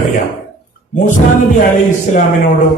അറിയാം. മൂസാ നബി അലൈഹി ഇസ്ലാമിനോടും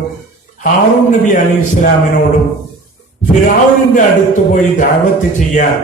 ഹാറൂൻ നബി അലൈഹി ഇസ്ലാമിനോടും ഫിറഔനിന്റെ അടുത്ത് പോയി ദഅവത്ത് ചെയ്യാൻ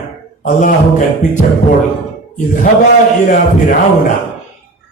അള്ളാഹു കൽപ്പിച്ചപ്പോൾ ഇദ്ഹബാ ഇലാ ഫിറഔന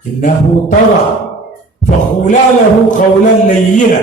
ഇന്നഹു തഗ ഫഖൂലാ ലഹു ഖൗലൻ ലയ്യിന.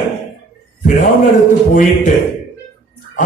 ഫിറഔന്റെ അടുത്ത് പോയിട്ട്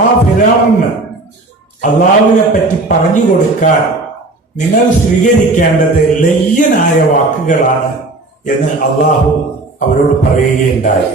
ആ ഫിറഔന് അള്ളാഹുവിനെ പറ്റി പറഞ്ഞു കൊടുക്കാൻ നിങ്ങൾ സ്വീകരിക്കേണ്ടത് ലയ്യനായ വാക്കുകളാണ് എന്ന് അള്ളാഹു അവരോട് പറയുകയുണ്ടായി.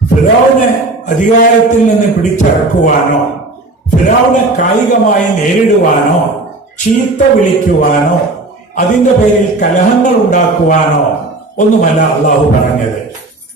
ഫിറഔനെ അധികാരത്തിൽ നിന്ന് പിടിച്ചടക്കുവാനോ ഫിറഔനെ കായികമായി നേരിടുവാനോ ചീത്ത വിളിക്കുവാനോ അതിന്റെ പേരിൽ കലഹങ്ങൾ ഉണ്ടാക്കുവാനോ ഒന്നുമല്ല അള്ളാഹു പറഞ്ഞത്.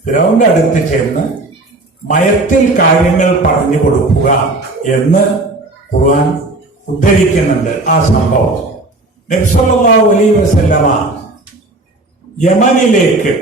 ഫിറഔന്റെ അടുത്ത് ചെന്ന് മയത്തിൽ കാര്യങ്ങൾ പറഞ്ഞു കൊടുക്കുക എന്ന് ഖുർആൻ ഉദ്ധരിക്കുന്നുണ്ട്. ആ സംഭവം നബി സല്ലല്ലാഹു അലൈഹി വസല്ലമ യമനിലേക്ക്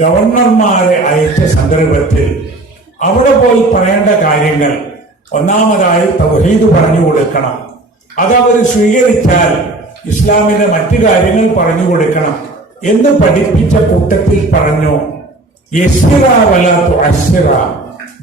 ഗവർണർമാരെ അയച്ച സന്ദർഭത്തിൽ അവിടെ പോയി പറയേണ്ട കാര്യങ്ങൾ ഒന്നാമതായി തൗഹീദ് പറഞ്ഞു കൊടുക്കണം. അതവർ സ്വീകരിച്ചാൽ ഇസ്ലാമിന്റെ മറ്റു കാര്യങ്ങൾ പറഞ്ഞു കൊടുക്കണം എന്ന് പഠിപ്പിച്ച കൂട്ടത്തിൽ പറഞ്ഞു, യസ്സിറ വലാ തുഅസ്സിറ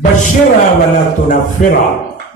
ബശ്ശിറ വലാ തുനഫിറ.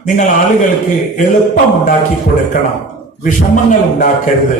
നിങ്ങൾ ആളുകൾക്ക് എളുപ്പമുണ്ടാക്കി കൊടുക്കണം, വിഷമങ്ങൾ ഉണ്ടാക്കരുത്.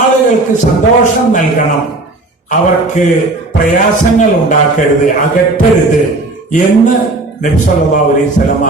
ആളുകൾക്ക് സന്തോഷം നൽകണം, അവർക്ക് പ്രയാസങ്ങൾ ഉണ്ടാക്കരുത്, അകറ്റരുത് എന്ന് നബി സല്ലല്ലാഹു അലൈഹി വസല്ലമ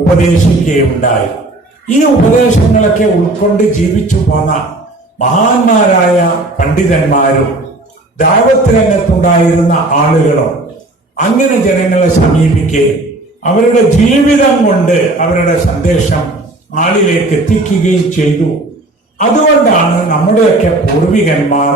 ഉപദേശിക്കുകയുണ്ടായി. ഈ ഉപദേശങ്ങളൊക്കെ ഉൾക്കൊണ്ട് ജീവിച്ചു പോന്ന മഹാന്മാരായ പണ്ഡിതന്മാരും ദഅവത്ത് രംഗത്തുണ്ടായിരുന്ന ആളുകളും അങ്ങനെ ജനങ്ങളെ സമീപിക്കുകയും അവരുടെ ജീവിതം കൊണ്ട് അവരുടെ സന്ദേശം ആളിലേക്ക് എത്തിക്കുകയും ചെയ്തു. അതുകൊണ്ടാണ് നമ്മുടെയൊക്കെ പൂർവികന്മാർ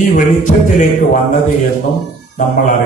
ഈ വെളിച്ചത്തിലേക്ക് വന്നത് എന്നും നമ്മൾ അറിയാം.